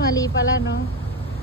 mali pala, no?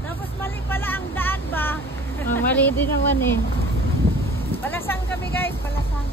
Tapos mali pala ang daan ba? Oh, mali din naman eh. Palasang kami guys, palasang.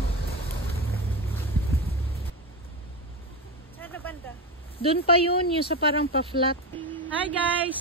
Saan na banda? Doon pa yun, yung sa parang pa-flat. Hi guys!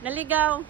Naligaw.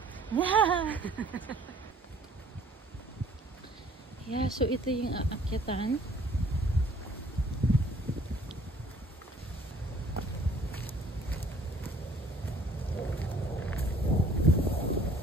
Yeah, so ito yung aakyatan.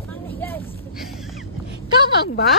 Hi guys! Kamang ba?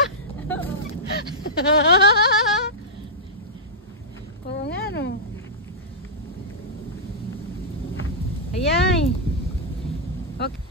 Oo nga, no? Ayay! Okay.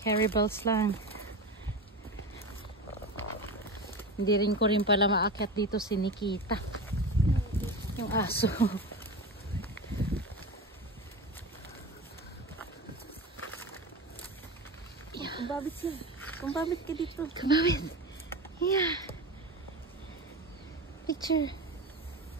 Caribals lang. Hindi rin ko rin pala maakyat dito si Nikita. Yung aso. Kumbabit siya. Kumbabit ka dito. Kumawin. Yeah. Picture.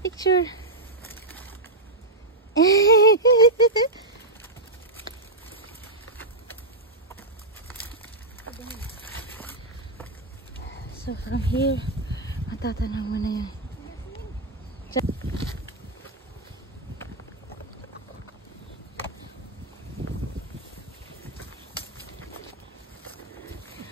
Picture. So from here, matatanaw mo na yan.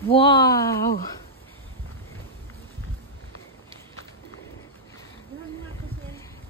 Wow!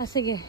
Ah, sige.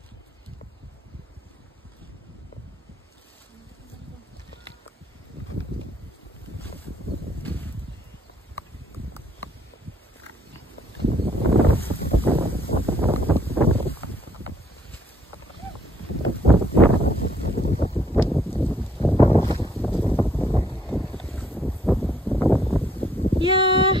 Yeah.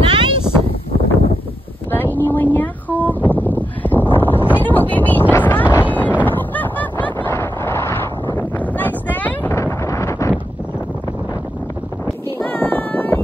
Nice. Ba, iniwan niya ako. Sino magbibidyo sa akin? Nice day. Okay. Hi.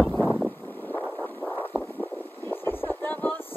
This is a Davos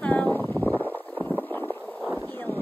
town hill.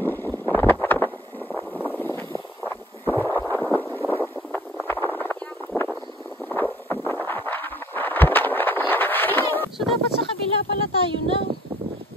So dapat sa kabila pala tayo na.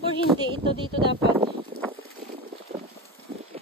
Or hindi, ito dito dapat.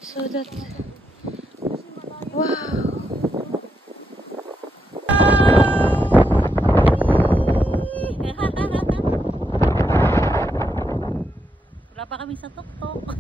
So that... Wow! Wala pa kami sa tuktok.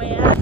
Maya.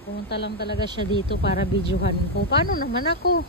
Pumunta lang talaga siya dito para videohan ko. Paano naman ako?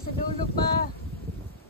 Sa dulo pa.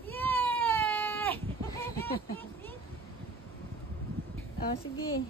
Yay! Oh, sige.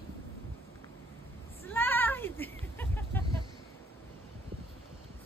Slide!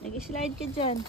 Nag-slide ka dyan.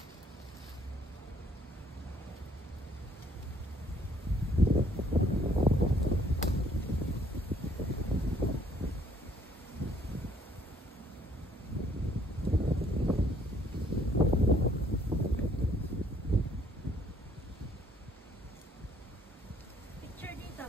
Picture dito.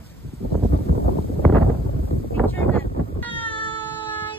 Picture na. Hi!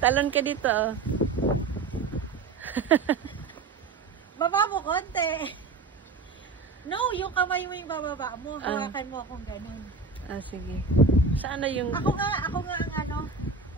Talon ka dito, oh. Baba mo konti. No, yung kamay mo yung bababa mo. Hawakan mo akong ganun. Ah, sige. Saan na yung... Ako nga ang ano.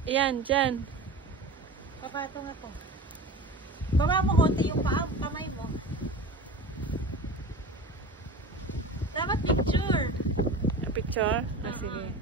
Ayan, dyan. Papatong ako. Baba mo konti yung paa, kamay mo. Dapat picture. A picture? Ah, sige.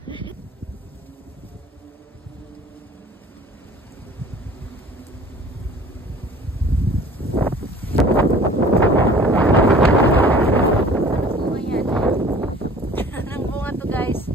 Anong bunga to, guys?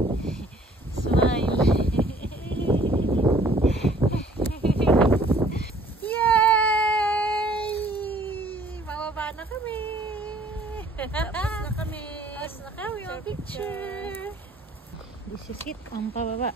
Smile. Yay! Bababa na kami. Tapos na kami. Tapos na kami yung picture. This is it, ang pababa.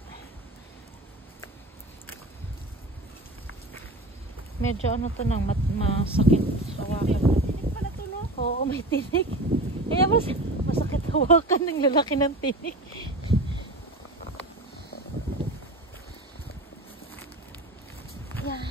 Medyo ano to nang masakit hawakan. Tinig pala to, no? Oo, may tinik. Kaya masakit hawakan ng lalaki ng tinik. Yeah.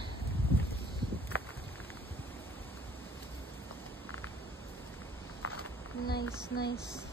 Nice.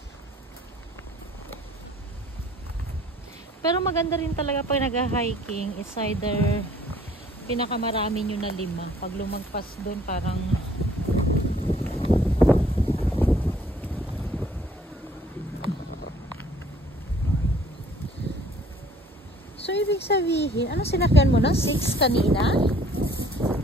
Pero maganda rin talaga pag nag-hiking. It's either pinakamarami nyo na 5. Pag lumagpas doon parang so ibig sabihin, ano sinakyan mo na? 6 kanina?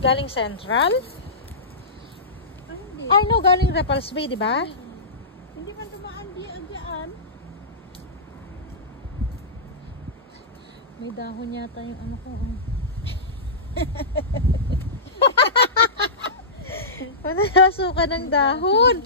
Galing Central? Hindi. Ay no, galing Repulse Bay, di ba? Hindi man dumaan diyan. May dahon yata yung ano ko. Nasuka ng dahon.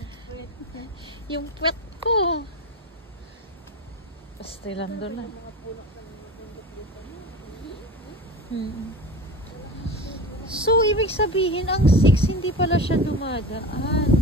Yung puwet ko. Pastilando na. So, ibig sabihin, ang 6 hindi pala siya dumadaan.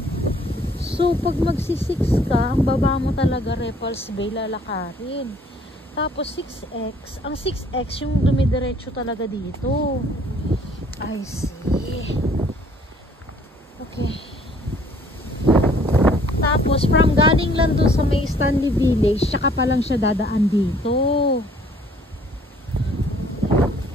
So, pag magsi-6 ka, ang baba mo talaga Repulse Bay, lalakarin. Tapos 6X, ang 6X yung dumidiretso talaga dito. I see. Okay. Tapos from galing lang doon sa may Stanley Village, tsaka pa lang siya dadaan dito.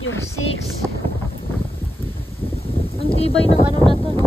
Yung 6. Ang tibay ng ano na to, no?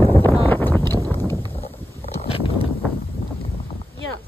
Yeah.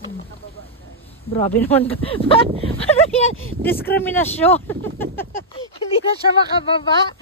Grabe naman. Ano yan? Diskriminasyon. Hindi na siya makababa.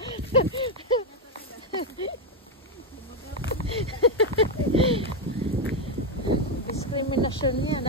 Diskriminasyon yan.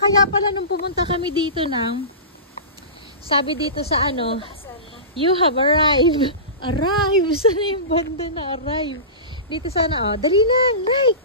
Kaya pala nung pumunta kami dito sabi dito sa ano, you have arrived. Arrive. Sana yung banda na arrive. Dito sana, dali lang, like.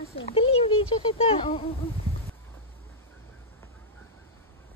Asan? Dali yung video kita. Oo.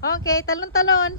Okay, talon. Talon.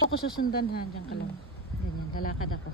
Ako susundan ha, dyan ka lang. Ganyan, lalakad ako.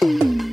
Oh.